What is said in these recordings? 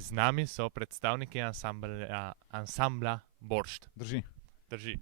z nami so predstavniki ansambla Boršt. Drži. Drži.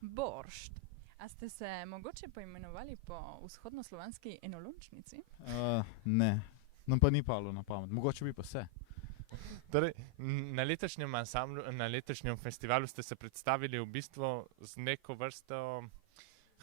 Boršt. A ste se mogoče poimenovali po vzhodnoslovanski enolončnici? Ne, nam pa ni palo na pamet. Mogoče bi pa se. Torej, na letošnjem festivalu ste se predstavili v bistvu z neko vrsto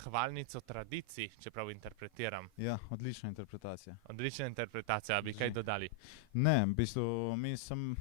hvalnico tradicij, čeprav interpretiram. Ja, odlična interpretacija. Odlična interpretacija, bi kaj dodali? Ne, v bistvu mi sem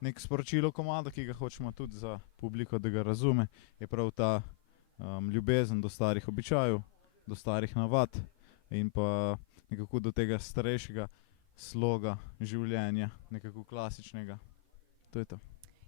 nek sporočilo komada, ki ga hočemo tudi za publiko, da ga razume, je prav ta ljubezen do starih običajev, do starih navad in pa nekako do tega starejšega sloga življenja, nekako klasičnega. To je to.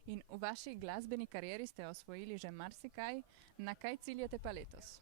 In v vaši glasbeni karieri ste osvojili že marsikaj. Na kaj ciljate pa letos?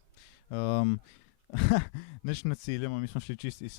Nič ne ciljamo, mi smo šli čisto iz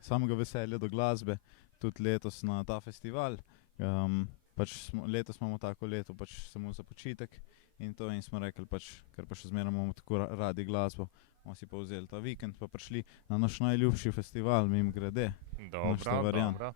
samega veselja do glasbe, tudi letos na ta festival. Letos imamo tako leto, samo za počitek in to, in smo rekli, ker pa še zmeraj imamo tako radi glasbo, bomo si pa vzeli ta vikend, pa prišli na naš najljubši festival, mimogrede. Dobro.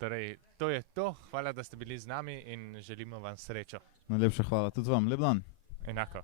Torej, to je to. Hvala, da ste bili z nami in želimo vam srečo. Najlepša hvala tudi vam. Lep dan. Enako.